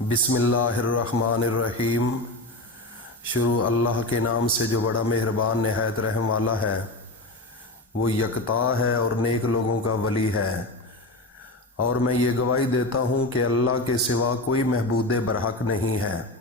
बिस्मिल्लाहिर्रहमानिर्रहीम। शुरू अल्लाह के नाम से जो बड़ा मेहरबान नहायत रहम वाला है। वो यकता है और नेक लोगों का वली है। और मैं ये गवाही देता हूँ कि अल्लाह के सिवा कोई महबूद बरहक नहीं है।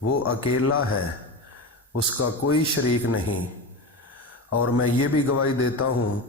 वो अकेला है, उसका कोई शरीक नहीं। और मैं ये भी गवाही देता हूँ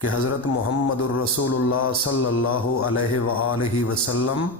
कि हज़रत मुहम्मदुर रसूलुल्लाह सल्लल्लाहु अलैहि वआलिहि वसल्लम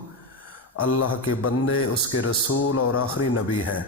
अल्लाह के बंदे, उसके रसूल और आखिरी नबी हैं।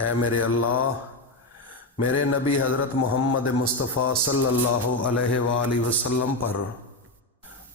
ऐ मेरे अल्लाह, मेरे नबी हज़रत मोहम्मद मुस्तफ़ा सल्लल्लाहु अलैहि वआलिहि वसल्लम पर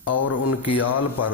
और उनकी आल पर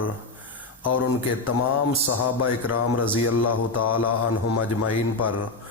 और उनके तमाम सहाबा इकराम रज़ी अल्लाह ताला अन्हुम अजमईन पर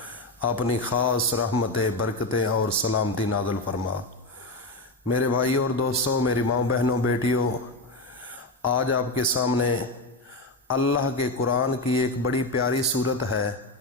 अपनी ख़ास रहमतें, बरकतें और सलामती नाज़िल फरमा। मेरे भाइयों और दोस्तों, मेरी माँ बहनों, बेटियों, आज आपके सामने अल्लाह के कुरान की एक बड़ी प्यारी सूरत है।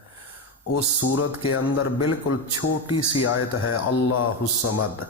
उस सूरत के अंदर बिल्कुल छोटी सी आयत है, अल्लाहुस्समद।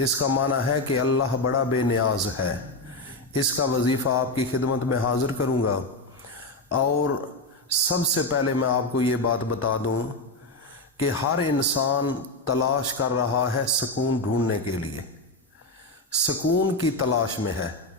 इसका माना है कि अल्लाह बड़ा बेनियाज है। इसका वजीफ़ा आपकी खिदमत में हाजिर करूँगा। और सबसे पहले मैं आपको ये बात बता दूँ कि हर इंसान तलाश कर रहा है सुकून ढूंढने के लिए, सुकून की तलाश में है।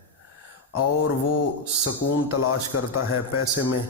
और वो सुकून तलाश करता है पैसे में,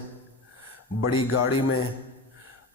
बड़ी गाड़ी में,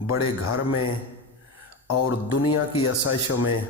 बड़े घर में और दुनिया की आसाइशों में।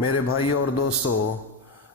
मेरे भाइयों और दोस्तों,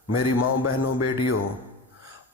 मेरी माँ बहनों, बेटियों,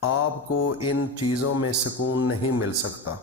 आपको इन चीज़ों में सुकून नहीं मिल सकता।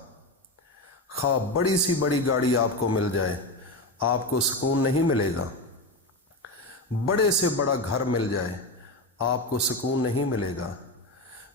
खा बड़ी सी बड़ी गाड़ी आपको मिल जाए, आपको सुकून नहीं मिलेगा। बड़े से बड़ा घर मिल जाए, आपको सुकून नहीं मिलेगा।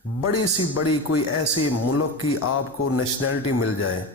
बड़ी सी बड़ी कोई ऐसी मुल्क की आपको नेशनैलिटी मिल जाए,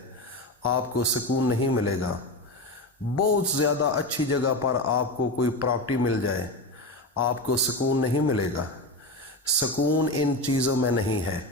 आपको सुकून नहीं मिलेगा। बहुत ज़्यादा अच्छी जगह पर आपको कोई प्रॉपर्टी मिल जाए, आपको सुकून नहीं मिलेगा। सुकून इन चीज़ों में नहीं है।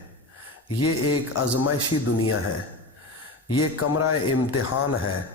ये एक आजमाइशी दुनिया है, ये कमरा इम्तिहान है।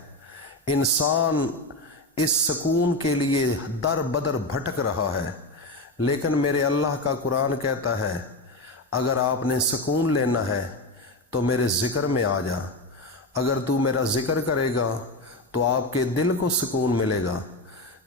इंसान इस सुकून के लिए दर बदर भटक रहा है। लेकिन मेरे अल्लाह का कुरान कहता है, अगर आपने सुकून लेना है तो मेरे ज़िक्र में आ जा। अगर तू मेरा ज़िक्र करेगा तो आपके दिल को सुकून मिलेगा।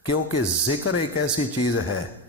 क्योंकि ज़िक्र एक ऐसी चीज़ है,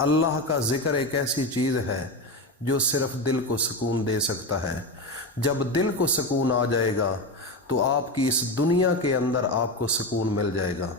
अल्लाह का ज़िक्र एक ऐसी चीज़ है जो सिर्फ दिल को सुकून दे सकता है। जब दिल को सुकून आ जाएगा तो आपकी इस दुनिया के अंदर आपको सुकून मिल जाएगा।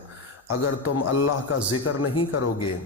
अगर तुम अल्लाह का ज़िक्र नहीं करोगे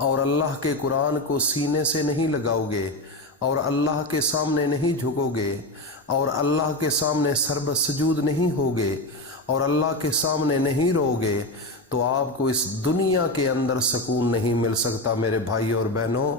और अल्लाह के कुरान को सीने से नहीं लगाओगे और अल्लाह के सामने नहीं झुकोगे और अल्लाह के सामने सर्बसजूद नहीं होगे और अल्लाह के सामने नहीं रोगे, तो आपको इस दुनिया के अंदर सुकून नहीं मिल सकता। मेरे भाइयों और बहनों,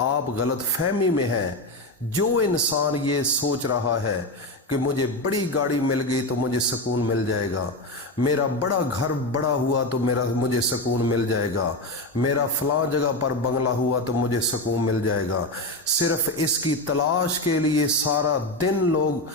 आप गलत फहमी में हैं। जो इंसान ये सोच रहा है कि मुझे बड़ी गाड़ी मिल गई तो मुझे सुकून मिल जाएगा, मेरा बड़ा घर बड़ा हुआ तो मुझे सुकून मिल जाएगा, मेरा फलां जगह पर बंगला हुआ तो मुझे सुकून मिल जाएगा, सिर्फ इसकी तलाश के लिए सारा दिन लोग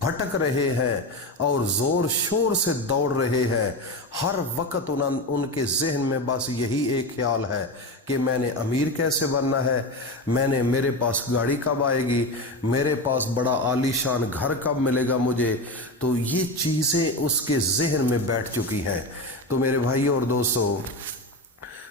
भटक रहे हैं और ज़ोर शोर से दौड़ रहे हैं। हर वक्त उनके जहन में बस यही एक ख्याल है कि मैंने अमीर कैसे बनना है, मेरे पास गाड़ी कब आएगी, मेरे पास बड़ा आलीशान घर कब मिलेगा मुझे। तो ये चीज़ें उसके जहन में बैठ चुकी हैं। तो मेरे भाइयों और दोस्तों,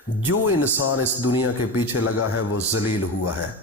जो इंसान इस दुनिया के पीछे लगा है वो जलील हुआ है,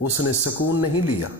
उसने सुकून नहीं लिया।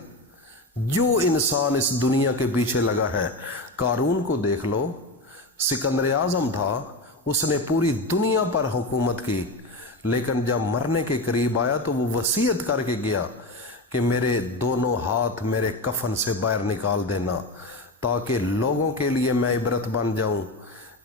जो इंसान इस दुनिया के पीछे लगा है, कारून को देख लो, सिकंदर आजम था, उसने पूरी दुनिया पर हुकूमत की, लेकिन जब मरने के करीब आया तो वो वसीयत करके गया कि मेरे दोनों हाथ मेरे कफन से बाहर निकाल देना, ताकि लोगों के लिए मैं इबरत बन जाऊं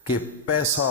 कि पैसा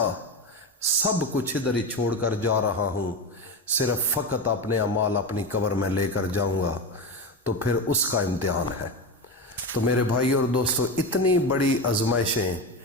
सब कुछ इधर ही छोड़कर जा रहा हूं, सिर्फ फ़कत अपने अमाल अपनी कब्र में लेकर जाऊंगा। तो फिर उसका इम्तिहान है। तो मेरे भाई और दोस्तों, इतनी बड़ी आजमाइशें,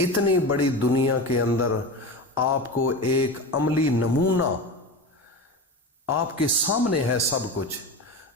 इतनी बड़ी दुनिया के अंदर आपको एक अमली नमूना आपके सामने है सब कुछ,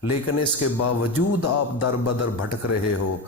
लेकिन इसके बावजूद आप दर बदर भटक रहे हो।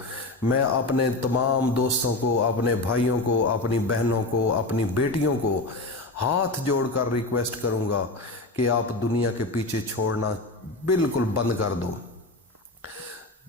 मैं अपने तमाम दोस्तों को, अपने भाइयों को, अपनी बहनों को, अपनी बेटियों को हाथ जोड़कर रिक्वेस्ट करूंगा कि आप दुनिया के पीछे छोड़ना बिल्कुल बंद कर दो।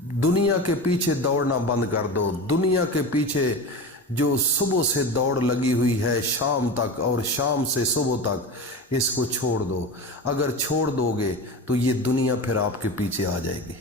दुनिया के पीछे दौड़ना बंद कर दो। दुनिया के पीछे जो सुबह से दौड़ लगी हुई है शाम तक और शाम से सुबह तक, इसको छोड़ दो। अगर छोड़ दोगे तो ये दुनिया फिर आपके पीछे आ जाएगी।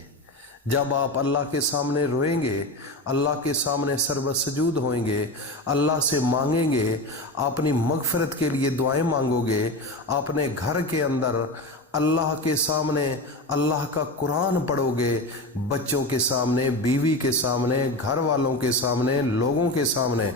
जब आप अल्लाह के सामने रोएंगे, अल्लाह के सामने सर्वसजूद होएंगे, अल्लाह से मांगेंगे, अपनी मगफरत के लिए दुआएं मांगोगे, अपने घर के अंदर अल्लाह के सामने अल्लाह का कुरान पढ़ोगे, बच्चों के सामने, बीवी के सामने, घर वालों के सामने, लोगों के सामने,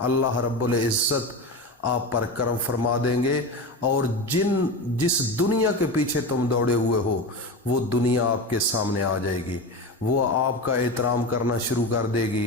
अल्लाह रब्बुल इज़्ज़त आप पर करम फरमा देंगे। और जिस दुनिया के पीछे तुम दौड़े हुए हो वो दुनिया आपके सामने आ जाएगी। वो आपका एहतराम करना शुरू कर देगी,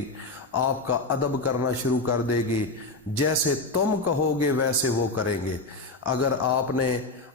आपका अदब करना शुरू कर देगी। जैसे तुम कहोगे वैसे वो करेंगे। अगर आपने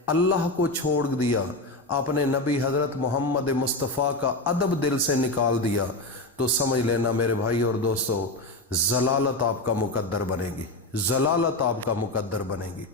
अल्लाह को छोड़ दिया, अपने नबी हजरत मोहम्मद मुस्तफ़ा का अदब दिल से निकाल दिया, तो समझ लेना मेरे भाई और दोस्तों, जलालत आपका मुकद्दर बनेगी, जलालत आपका मुकद्दर बनेगी।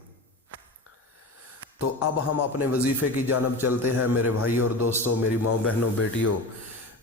तो अब हम अपने वजीफे की जानब चलते हैं मेरे भाई और दोस्तों, मेरी माँ बहनों बेटियों।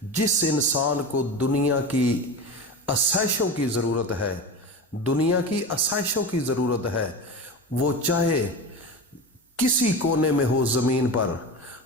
जिस इंसान को दुनिया की आसाइशों की ज़रूरत है, दुनिया की आसाइशों की ज़रूरत है, वो चाहे किसी कोने में हो ज़मीन पर,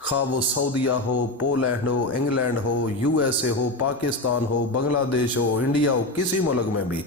खा वो सऊदीया हो, पोलैंड हो, इंग्लैंड हो, USA हो, पाकिस्तान हो, बांग्लादेश हो, इंडिया हो, किसी मुल्क में भी,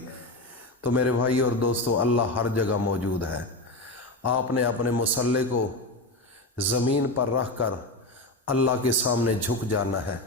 तो मेरे भाई और दोस्तों अल्लाह हर जगह मौजूद है। आपने अपने मुसल्ले को ज़मीन पर रख कर अल्लाह के सामने झुक जाना है।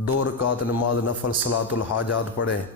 2 रकात नमाज नफल सलातुल हाजात पढ़ें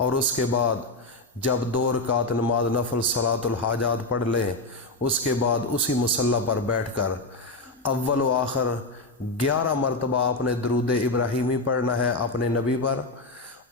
और उसके बाद जब 2 रकात नमाज नफल सलातुल हाजात पढ़ लें, उसके बाद उसी मुसल्ला पर बैठकर अव्वल व आखिर 11 मरतबा आपने दरूद इब्राहिमी पढ़ना है अपने नबी पर।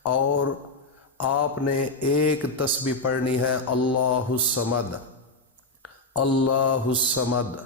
और आपने एक तस्बीह पढ़नी है, अल्लाहुस्समद अल्लाहुस्समद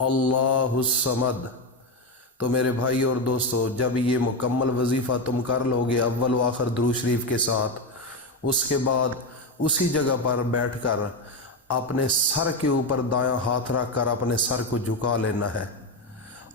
अल्लाहुस्समद। तो मेरे भाई और दोस्तों, जब ये मुकम्मल वजीफ़ा तुम कर लोगे अव्वल व आखिर दुरूद शरीफ के साथ, उसके बाद उसी जगह पर बैठकर अपने सर के ऊपर दायां हाथ रख कर अपने सर को झुका लेना है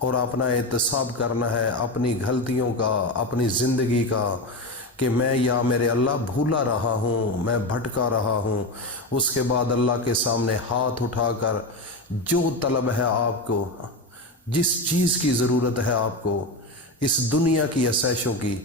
और अपना एहतसाब करना है अपनी गलतियों का, अपनी ज़िंदगी का, कि मैं या मेरे अल्लाह भूला रहा हूँ, मैं भटका रहा हूँ। उसके बाद अल्लाह के सामने हाथ उठाकर जो तलब है आपको, जिस चीज़ की ज़रूरत है आपको, इस दुनिया की आसाइशों की,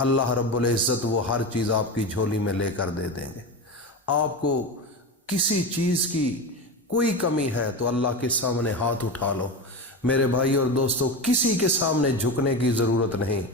अल्लाह रब्बुल इज़्ज़त वो हर चीज़ आपकी झोली में लेकर दे देंगे। आपको किसी चीज़ की कोई कमी है तो अल्लाह के सामने हाथ उठा लो। मेरे भाई और दोस्तों, किसी के सामने झुकने की ज़रूरत नहीं।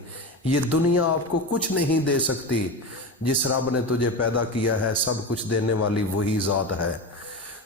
ये दुनिया आपको कुछ नहीं दे सकती। जिस रब ने तुझे पैदा किया है, सब कुछ देने वाली वही ज़ात है।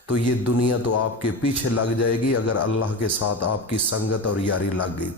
तो ये दुनिया तो आपके पीछे लग जाएगी अगर अल्लाह के साथ आपकी संगत और यारी लग गई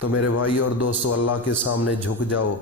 तो मेरे भाई और दोस्तों, अल्लाह के सामने झुक जाओ।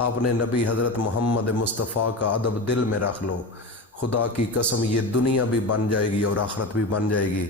आपने नबी हज़रत मोहम्मद मुस्तफ़ा का अदब दिल में रख लो। खुदा की कसम, ये दुनिया भी बन जाएगी और आखिरत भी बन जाएगी।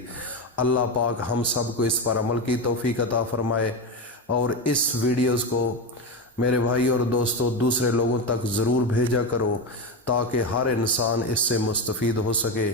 अल्लाह पाक हम सब को इस पर अमल की तौफीक अता फरमाए और इस वीडियोस को मेरे भाई और दोस्तों दूसरे लोगों तक ज़रूर भेजा करो ताकि हर इंसान इससे मुस्तफ़ीद हो सके।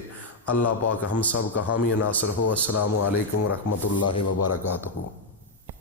अल्लाह पाक हम सब का हामी नासर हो। अस्सलामु अलैकुम रहमतुल्लाहि व बरकातहू।